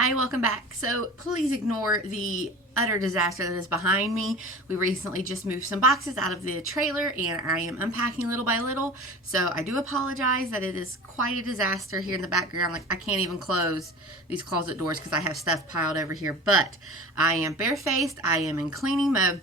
Hi, welcome back. So please ignore the utter disaster that is behind me. We recently just moved some boxes out of the trailer and I am unpacking little by little. So I do apologize that it is quite a disaster here in the background. Like I can't even close these closet doors because I have stuff piled over here. But I am barefaced. I am in cleaning mode.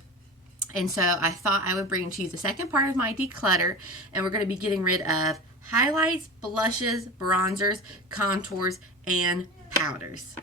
And so I thought I would bring to you the second part of my declutter, and we're going to be getting rid of highlights, blushes, bronzers, contours, and powders.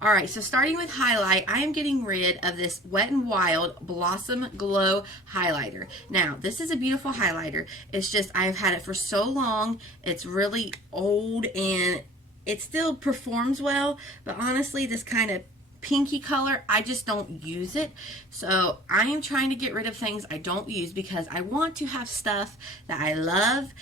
Alright, so starting with highlight, I am getting rid of this Wet n Wild Blossom Glow highlighter. Now, this is a beautiful highlighter. It's just, I've had it for so long. It's really old and it still performs well, but honestly, this kind of pinky color, I just don't use it. So I am trying to get rid of things I don't use because I want to have stuff that I love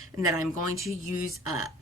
and that I'm going to use up.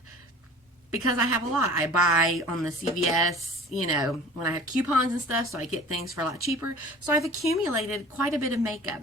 Because I have a lot. I buy on the CVS, you know, when I have coupons and stuff, so I get things for a lot cheaper. So I've accumulated quite a bit of makeup.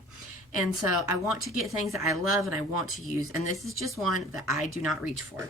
And so I want to get things that I love and I want to use. And this is just one that I do not reach for.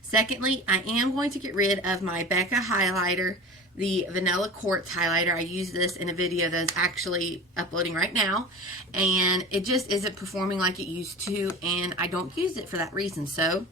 Secondly, I am going to get rid of my Becca highlighter, the Vanilla Quartz highlighter. I use this in a video that's actually uploading right now, and it just isn't performing like it used to, and I don't use it for that reason, so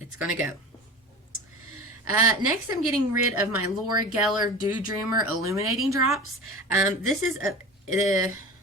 it's going to go. Next, I'm getting rid of my Laura Geller Dew Dreamer Illuminating Drops. This is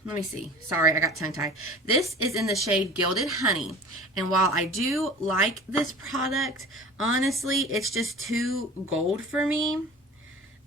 let me see. Sorry, I got tongue-tied. This is in the shade Gilded Honey. And while I do like this product, honestly, it's just too gold for me.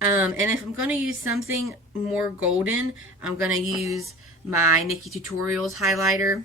And if I'm going to use something more golden, I'm going to use my Nikki Tutorials highlighter.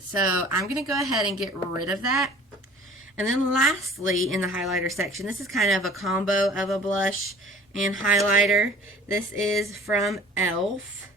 So I'm going to go ahead and get rid of that. And then lastly, in the highlighter section, this is kind of a combo of a blush and highlighter. This is from e.l.f.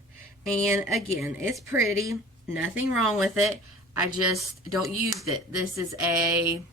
And again, it's pretty. Nothing wrong with it. I just don't use it. This is a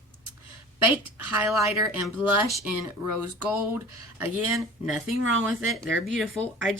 baked highlighter and blush in rose gold. Again, nothing wrong with it. They're beautiful. I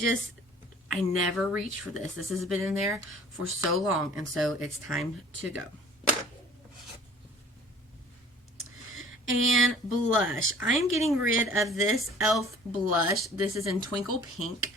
never reach for this. This has been in there for so long, and so it's time to go. And blush. I'm getting rid of this e.l.f. blush. This is in Twinkle Pink.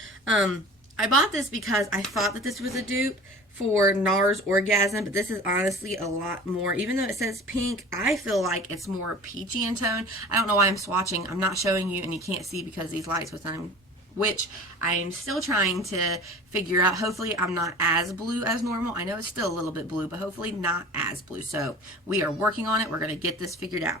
I bought this because I thought that this was a dupe for NARS Orgasm, but this is honestly a lot more. Even though it says pink, I feel like it's more peachy in tone. I don't know why I'm swatching. I'm not showing you, and you can't see because these lights with them, which I am still trying to figure out. Hopefully I'm not as blue as normal. I know it's still a little bit blue, but hopefully not as blue. So we are working on it. We're going to get this figured out.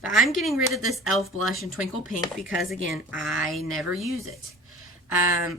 But I'm getting rid of this e.l.f. blush in Twinkle Pink because, again, I never use it.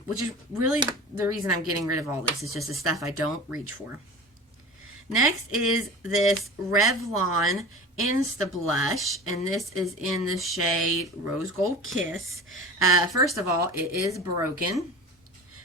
Which is really the reason I'm getting rid of all this. It's just the stuff I don't reach for. Next is this Revlon Insta Blush, and this is in the shade Rose Gold Kiss. First of all, it is broken,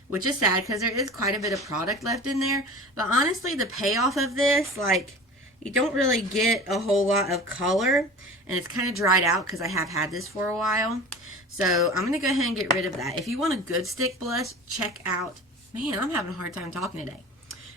which is sad because there is quite a bit of product left in there. But honestly, the payoff of this, like, you don't really get a whole lot of color, and it's kind of dried out because I have had this for a while. So I'm going to go ahead and get rid of that. If you want a good stick blush, check out, man, I'm having a hard time talking today.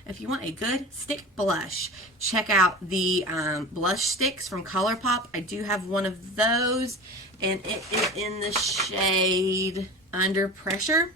If you want a good stick blush, check out the blush sticks from ColourPop. I do have one of those, and it is in the shade Under Pressure.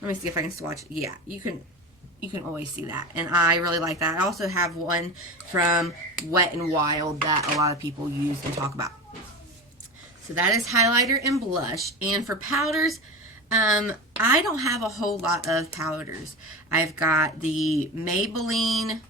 Let me see if I can swatch it. Yeah, you can always see that, and I really like that. I also have one from Wet n Wild that a lot of people use and talk about. So that is highlighter and blush. And for powders, I don't have a whole lot of powders. I've got the Maybelline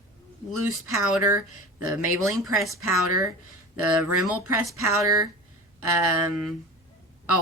loose powder, the Maybelline pressed powder, the Rimmel pressed powder,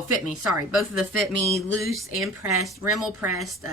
Fit Me, sorry. Both of the Fit Me loose and pressed, Rimmel pressed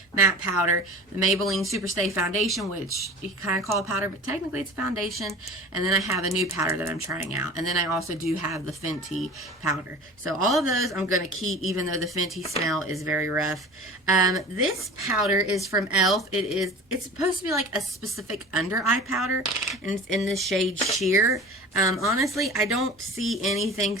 matte powder, the Maybelline Superstay foundation, which you kind of call a powder, but technically it's a foundation. And then I have a new powder that I'm trying out. And then I also do have the Fenty powder. So all of those I'm going to keep, even though the Fenty smell is very rough. This powder is from e.l.f. It's supposed to be like a specific under eye powder, and it's in the shade Sheer. Honestly, I don't see anything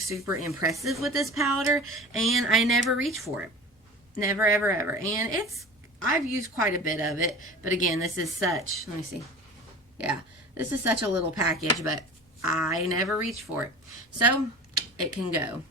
super impressive with this powder, and I never reach for it. Never, ever, ever. And I've used quite a bit of it, but again, this is such, let me see. Yeah, This is such a little package, but I never reached for it. So it can go.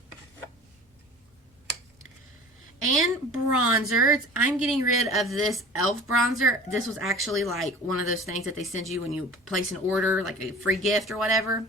And bronzers. I'm getting rid of this e.l.f. bronzer. This was actually like one of those things that they send you when you place an order, like a free gift or whatever.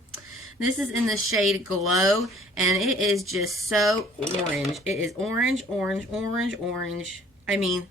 This is in the shade Glow, and it is just so orange. It is orange, orange, orange, orange. I mean,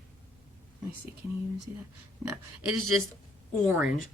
let me see. Can you even see that? No. It is just orange.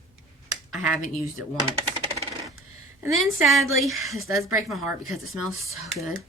I haven't used it once. And then, sadly, this does break my heart because it smells so good.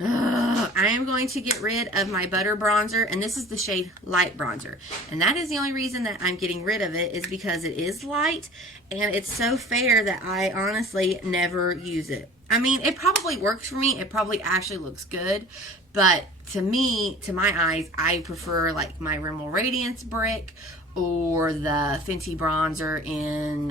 I am going to get rid of my Butter Bronzer, and this is the shade Light Bronzer. And that is the only reason that I'm getting rid of it, is because it is light, and it's so fair that I honestly never use it. I mean, it probably works for me. It probably actually looks good, but to me, to my eyes, I prefer like my Rimmel Radiance Brick or the Fenty Bronzer in,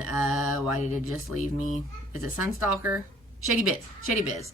why did it just leave me? Is it Sunstalker? Shady Biz. Shady Biz.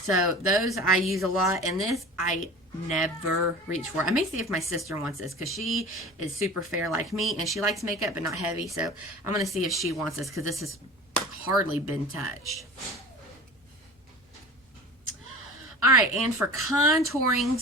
So those I use a lot, and this I never reach for. I may see if my sister wants this because she is super fair like me, and she likes makeup but not heavy. So I'm going to see if she wants this because this has hardly been touched. All right, and for contouring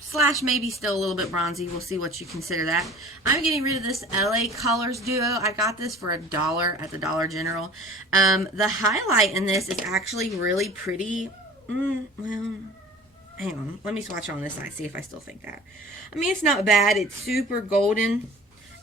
slash maybe still a little bit bronzy, we'll see what you consider that. I'm getting rid of this LA Colors Duo. I got this for $1 at the Dollar General. The highlight in this is actually really pretty. Well, hang on. Let me swatch on this side, see if I still think that. I mean, it's not bad. It's super golden.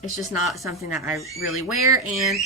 It's just not something that I really wear, and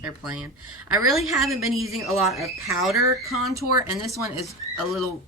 they're playing. I really haven't been using a lot of powder contour, and this one is a little,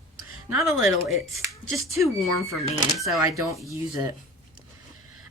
not a little, it's just too warm for me, so I don't use it.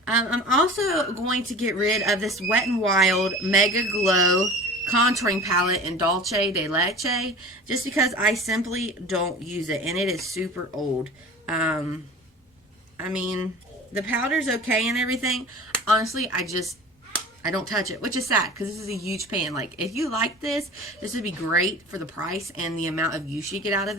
I'm also going to get rid of this Wet n Wild Mega Glow contouring palette in Dolce de Leche, just because I simply don't use it, and it is super old. I mean, the powder's okay and everything. Honestly, I don't touch it, which is sad because this is a huge pan. Like, if you like this, this would be great for the price and the amount of use you get out of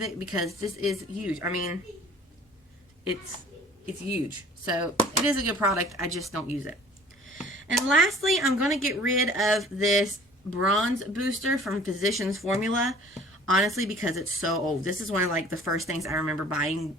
it, because this is huge. I mean, it's huge. So it is a good product. I just don't use it. And lastly, I'm going to get rid of this bronze booster from Physicians Formula, honestly, because it's so old. This is one of like the first things I remember buying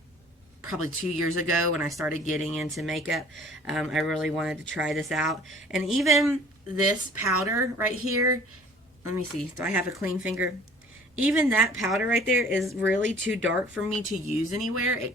probably 2 years ago when I started getting into makeup. I really wanted to try this out. And even this powder right here, let me see, do I have a clean finger? Even that powder right there is really too dark for me to use anywhere.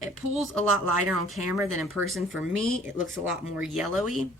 It pulls a lot lighter on camera than in person. For me, it looks a lot more yellowy.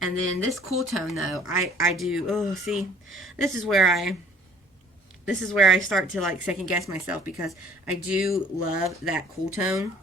And then this cool tone, though, I do, oh, see, this is where I start to like second guess myself, because I do love that cool tone.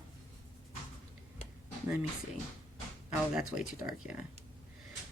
Let me see. Oh, that's way too dark, yeah.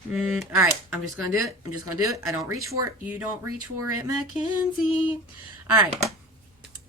All right, I'm just going to do it. I'm just going to do it. I don't reach for it. You don't reach for it, Mackenzie. All right,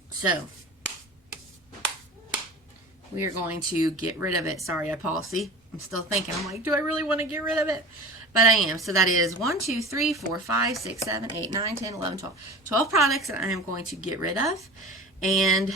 so we are going to get rid of it. Sorry, I paused. See? I'm still thinking. I'm like, do I really want to get rid of it? But I am. So that is 1, 2, 3, 4, 5, 6, 7, 8, 9, 10, 11, 12. 12 products that I am going to get rid of. And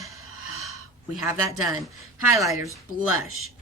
we have that done. Highlighters, blush,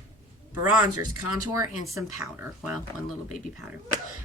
bronzers, contour, and some powder. Well, one little baby powder.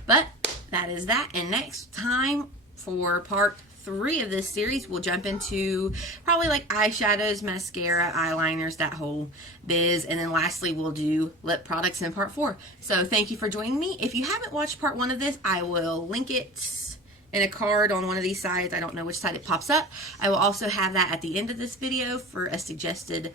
But that is that. And next time for part 3 of this series, we'll jump into probably like eyeshadows, mascara, eyeliners, that whole biz. And then lastly, we'll do lip products in part 4. So thank you for joining me. If you haven't watched part 1 of this, I will link it in a card on one of these sides. I don't know which side it pops up. I will also have that at the end of this video for a suggested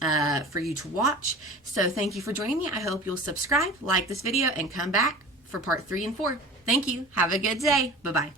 for you to watch. So thank you for joining me. I hope you'll subscribe, like this video, and come back for part 3 and 4. Thank you. Have a good day. Bye-bye.